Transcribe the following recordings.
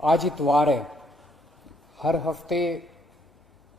आज इतवार है। हर हफ्ते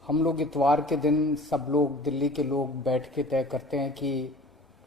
हम लोग इतवार के दिन सब लोग दिल्ली के लोग बैठ के तय करते हैं कि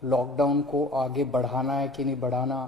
लॉकडाउन को आगे बढ़ाना है कि नहीं बढ़ाना,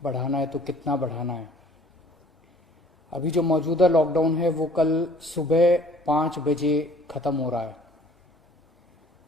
बढ़ाना है तो कितना बढ़ाना है। अभी जो मौजूदा लॉकडाउन है वो कल सुबह 5 बजे ख़त्म हो रहा है।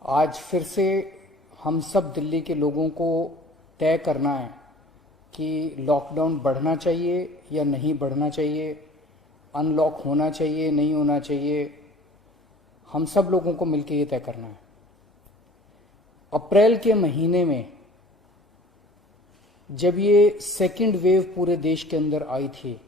आज फिर से हम सब दिल्ली के लोगों को तय करना है कि लॉकडाउन बढ़ना चाहिए या नहीं बढ़ना चाहिए, अनलॉक होना चाहिए नहीं होना चाहिए। हम सब लोगों को मिलकर ये तय करना है। अप्रैल के महीने में जब ये सेकंड वेव पूरे देश के अंदर आई थी,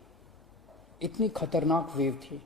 इतनी खतरनाक वेव थी।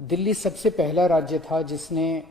दिल्ली सबसे पहला राज्य था जिसने,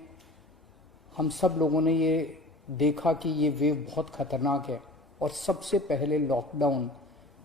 हम सब लोगों ने ये देखा कि ये वेव बहुत खतरनाक है और सबसे पहले लॉकडाउन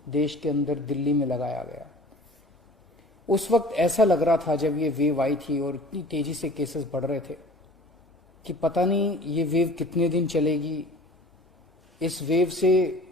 देश के अंदर दिल्ली में लगाया गया। उस वक्त ऐसा लग रहा था जब ये वेव आई थी और इतनी तेजी से केसेस बढ़ रहे थे कि पता नहीं ये वेव कितने दिन चलेगी, इस वेव से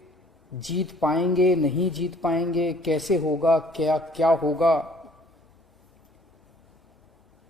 जीत पाएंगे नहीं जीत पाएंगे, कैसे होगा, क्या क्या होगा।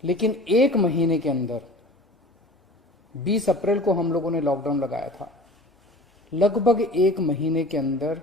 लेकिन एक महीने के अंदर 20 अप्रैल को हम लोगों ने लॉकडाउन लगाया था। लगभग एक महीने के अंदर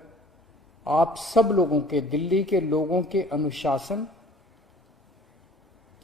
आप सब लोगों के, दिल्ली के लोगों के अनुशासन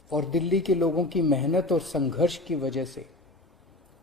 और दिल्ली के लोगों की मेहनत और संघर्ष की वजह से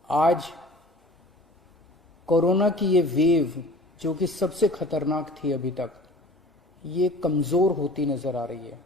आज कोरोना की ये वेव, जो कि सबसे खतरनाक थी अभी तक, ये कमजोर होती नजर आ रही है।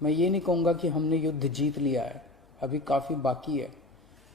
मैं ये नहीं कहूंगा कि हमने युद्ध जीत लिया है, अभी काफी बाकी है,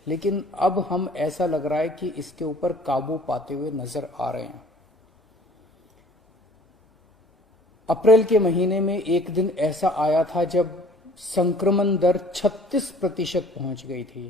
लेकिन अब हम, ऐसा लग रहा है कि इसके ऊपर काबू पाते हुए नजर आ रहे हैं। अप्रैल के महीने में एक दिन ऐसा आया था जब संक्रमण दर 36% पहुंच गई थी।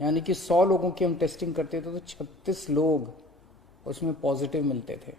यानी कि 100 लोगों की हम टेस्टिंग करते थे तो 36 लोग उसमें पॉजिटिव मिलते थे।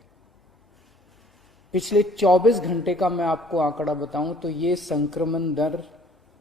पिछले 24 घंटे का मैं आपको आंकड़ा बताऊं तो ये संक्रमण दर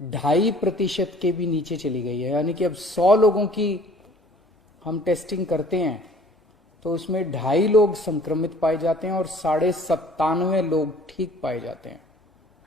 2.5% के भी नीचे चली गई है। यानी कि अब 100 लोगों की हम टेस्टिंग करते हैं तो उसमें 2.5 लोग संक्रमित पाए जाते हैं और 97.5 लोग ठीक पाए जाते हैं।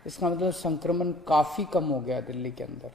इसका मतलब संक्रमण काफी कम हो गया दिल्ली के अंदर।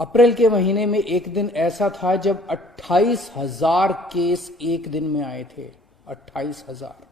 अप्रैल के महीने में एक दिन ऐसा था जब 28,000 केस एक दिन में आए थे। 28,000।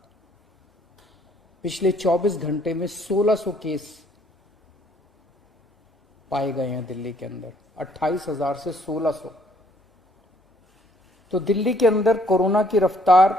पिछले 24 घंटे में 1600 केस पाए गए हैं दिल्ली के अंदर। 28,000 से 1600। तो दिल्ली के अंदर कोरोना की रफ्तार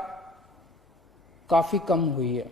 काफी कम हुई है।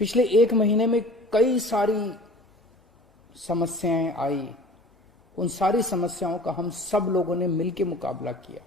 पिछले एक महीने में कई सारी समस्याएं आई। उन सारी समस्याओं का हम सब लोगों ने मिलकर मुकाबला किया।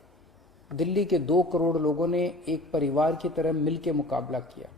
दिल्ली के 2 करोड़ लोगों ने एक परिवार की तरह मिलकर मुकाबला किया।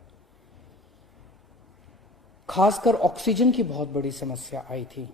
खासकर ऑक्सीजन की बहुत बड़ी समस्या आई थी,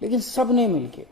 लेकिन सब ने मिलकर,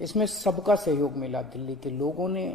इसमें सबका सहयोग मिला। दिल्ली के लोगों ने,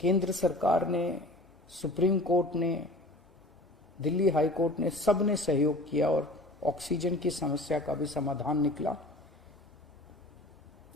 केंद्र सरकार ने, सुप्रीम कोर्ट ने, दिल्ली हाई कोर्ट ने, सब ने सहयोग किया और ऑक्सीजन की समस्या का भी समाधान निकला।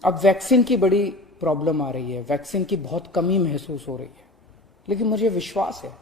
अब वैक्सीन की बड़ी प्रॉब्लम आ रही है, वैक्सीन की बहुत कमी महसूस हो रही है, लेकिन मुझे विश्वास है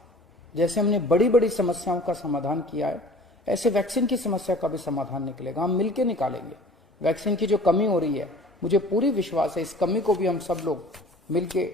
जैसे हमने बड़ी बड़ी समस्याओं का समाधान किया है, ऐसे वैक्सीन की समस्या का भी समाधान निकलेगा। हम मिलकर निकालेंगे। वैक्सीन की जो कमी हो रही है, मुझे पूरी विश्वास है इस कमी को भी हम सब लोग मिलकर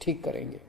ठीक करेंगे।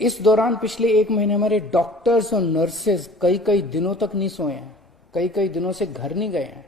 इस दौरान पिछले एक महीने हमारे डॉक्टर्स और नर्सेज कई कई दिनों तक नहीं सोए हैं, कई कई दिनों से घर नहीं गए हैं।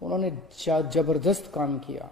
उन्होंने जबरदस्त काम किया।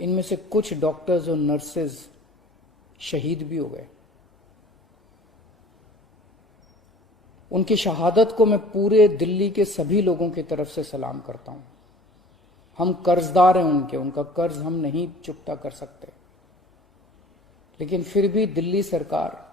इनमें से कुछ डॉक्टर्स और नर्सेज शहीद भी हो गए। उनकी शहादत को मैं पूरे दिल्ली के सभी लोगों की तरफ से सलाम करता हूं। हम कर्जदार हैं उनके, उनका कर्ज हम नहीं चुकता कर सकते, लेकिन फिर भी दिल्ली सरकार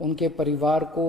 उनके परिवार को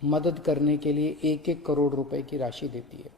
मदद करने के लिए 1-1 करोड़ रुपए की राशि देती है।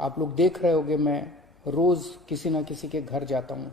आप लोग देख रहे होंगे, मैं रोज किसी ना किसी के घर जाता हूं,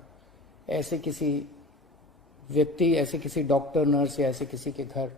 ऐसे किसी व्यक्ति, ऐसे किसी डॉक्टर, नर्स या ऐसे किसी के घर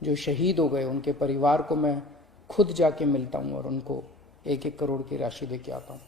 जो शहीद हो गए, उनके परिवार को मैं खुद जाके मिलता हूं और उनको 1-1 करोड़ की राशि देके आता हूं।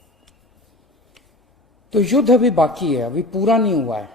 तो युद्ध अभी बाकी है, अभी पूरा नहीं हुआ है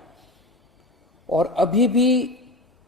और अभी भी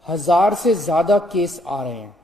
1000 से ज्यादा केस आ रहे हैं।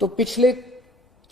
तो पिछले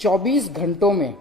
24 घंटों में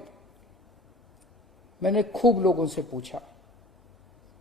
मैंने खूब लोगों से पूछा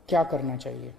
क्या करना चाहिए।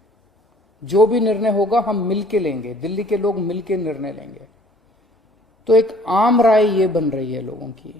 जो भी निर्णय होगा हम मिलके लेंगे, दिल्ली के लोग मिलके निर्णय लेंगे। तो एक आम राय ये बन रही है लोगों की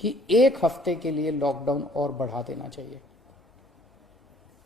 कि 1 हफ्ते के लिए लॉकडाउन और बढ़ा देना चाहिए,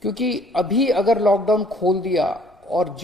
क्योंकि अभी अगर लॉकडाउन खोल दिया और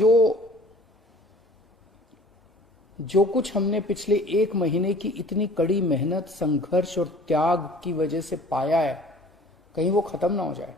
जो कुछ हमने पिछले 1 महीने की इतनी कड़ी मेहनत, संघर्ष और त्याग की वजह से पाया है, कहीं वो खत्म ना हो जाए।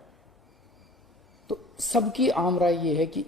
तो सबकी आम राय ये है कि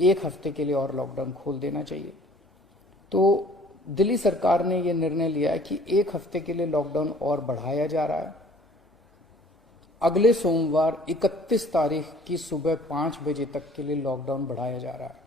एक हफ्ते के लिए और लॉकडाउन खोल देना चाहिए। तो दिल्ली सरकार ने ये निर्णय लिया है कि 1 हफ्ते के लिए लॉकडाउन और बढ़ाया जा रहा है। अगले सोमवार 31 तारीख की सुबह 5 बजे तक के लिए लॉकडाउन बढ़ाया जा रहा है।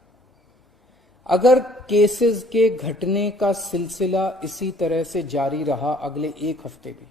अगर केसेस के घटने का सिलसिला इसी तरह से जारी रहा अगले 1 हफ्ते भी,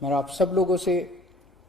मेरा आप सब लोगों से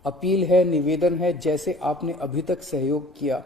अपील है, निवेदन है, जैसे आपने अभी तक सहयोग किया,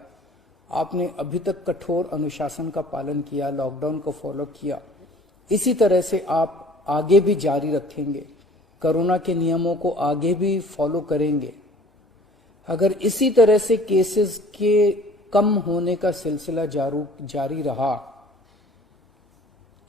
आपने अभी तक कठोर अनुशासन का पालन किया, लॉकडाउन को फॉलो किया, इसी तरह से आप आगे भी जारी रखेंगे, कोरोना के नियमों को आगे भी फॉलो करेंगे। अगर इसी तरह से केसेस के कम होने का सिलसिला जारी रहा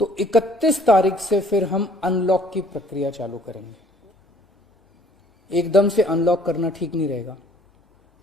तो 31 तारीख से फिर हम अनलॉक की प्रक्रिया चालू करेंगे। एकदम से अनलॉक करना ठीक नहीं रहेगा,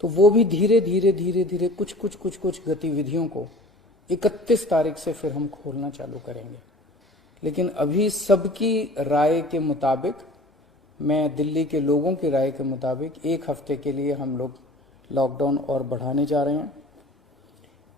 तो वो भी धीरे धीरे कुछ गतिविधियों को 31 तारीख से फिर हम खोलना चालू करेंगे। लेकिन अभी सबकी राय के मुताबिक, मैं दिल्ली के लोगों की राय के मुताबिक 1 हफ्ते के लिए हम लोग लॉकडाउन और बढ़ाने जा रहे हैं।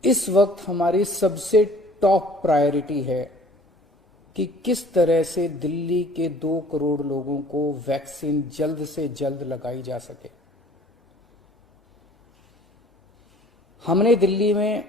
इस वक्त हमारी सबसे टॉप प्रायोरिटी है कि किस तरह से दिल्ली के 2 करोड़ लोगों को वैक्सीन जल्द से जल्द लगाई जा सके। हमने दिल्ली में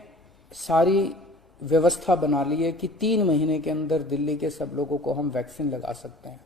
सारी व्यवस्था बना ली है कि 3 महीने के अंदर दिल्ली के सब लोगों को हम वैक्सीन लगा सकते हैं,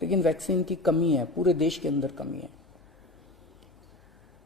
लेकिन वैक्सीन की कमी है, पूरे देश के अंदर कमी है।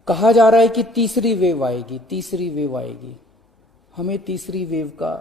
कहा जा रहा है कि तीसरी वेव आएगी। हमें तीसरी वेव का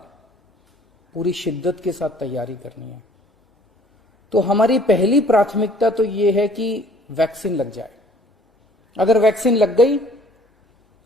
पूरी शिद्दत के साथ तैयारी करनी है। तो हमारी पहली प्राथमिकता तो ये है कि वैक्सीन लग जाए। अगर वैक्सीन लग गई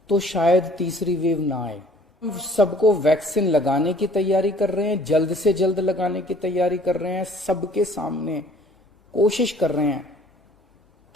तो शायद तीसरी वेव ना आए। हम सबको वैक्सीन लगाने की तैयारी कर रहे हैं, जल्द से जल्द लगाने की तैयारी कर रहे हैं, सबके सामने कोशिश कर रहे हैं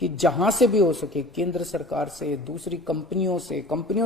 कि जहां से भी हो सके, केंद्र सरकार से, दूसरी कंपनियों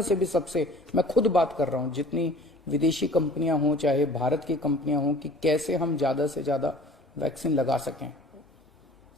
से भी, सबसे मैं खुद बात कर रहा हूं, जितनी विदेशी कंपनियां हों चाहे भारत की कंपनियां हों, कि कैसे हम ज्यादा से ज्यादा वैक्सीन लगा सकें।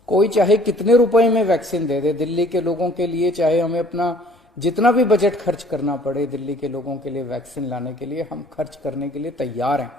कोई चाहे कितने रुपए में वैक्सीन दे दे दिल्ली के लोगों के लिए, चाहे हमें अपना जितना भी बजट खर्च करना पड़े दिल्ली के लोगों के लिए वैक्सीन लाने के लिए, हम खर्च करने के लिए तैयार हैं।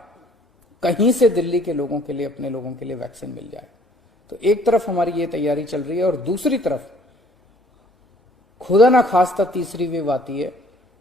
कहीं से दिल्ली के लोगों के लिए, अपने लोगों के लिए वैक्सीन मिल जाए। तो एक तरफ हमारी ये तैयारी चल रही है और दूसरी तरफ खुदा ना खास्ता तीसरी वेव आती है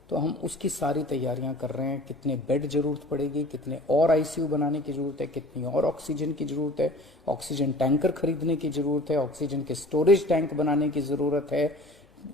तो हम उसकी सारी तैयारियां कर रहे हैं। कितने बेड जरूरत पड़ेगी, कितने और आईसीयू बनाने की जरूरत है, कितनी और ऑक्सीजन की जरूरत है, ऑक्सीजन टैंकर खरीदने की जरूरत है, ऑक्सीजन के स्टोरेज टैंक बनाने की जरूरत है।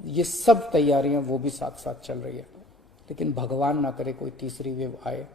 ये सब तैयारियां वो भी साथ साथ चल रही है। लेकिन भगवान ना करे कोई तीसरी वेव आए,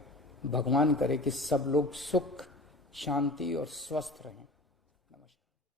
भगवान करे कि सब लोग सुख, शांति और स्वस्थ रहें।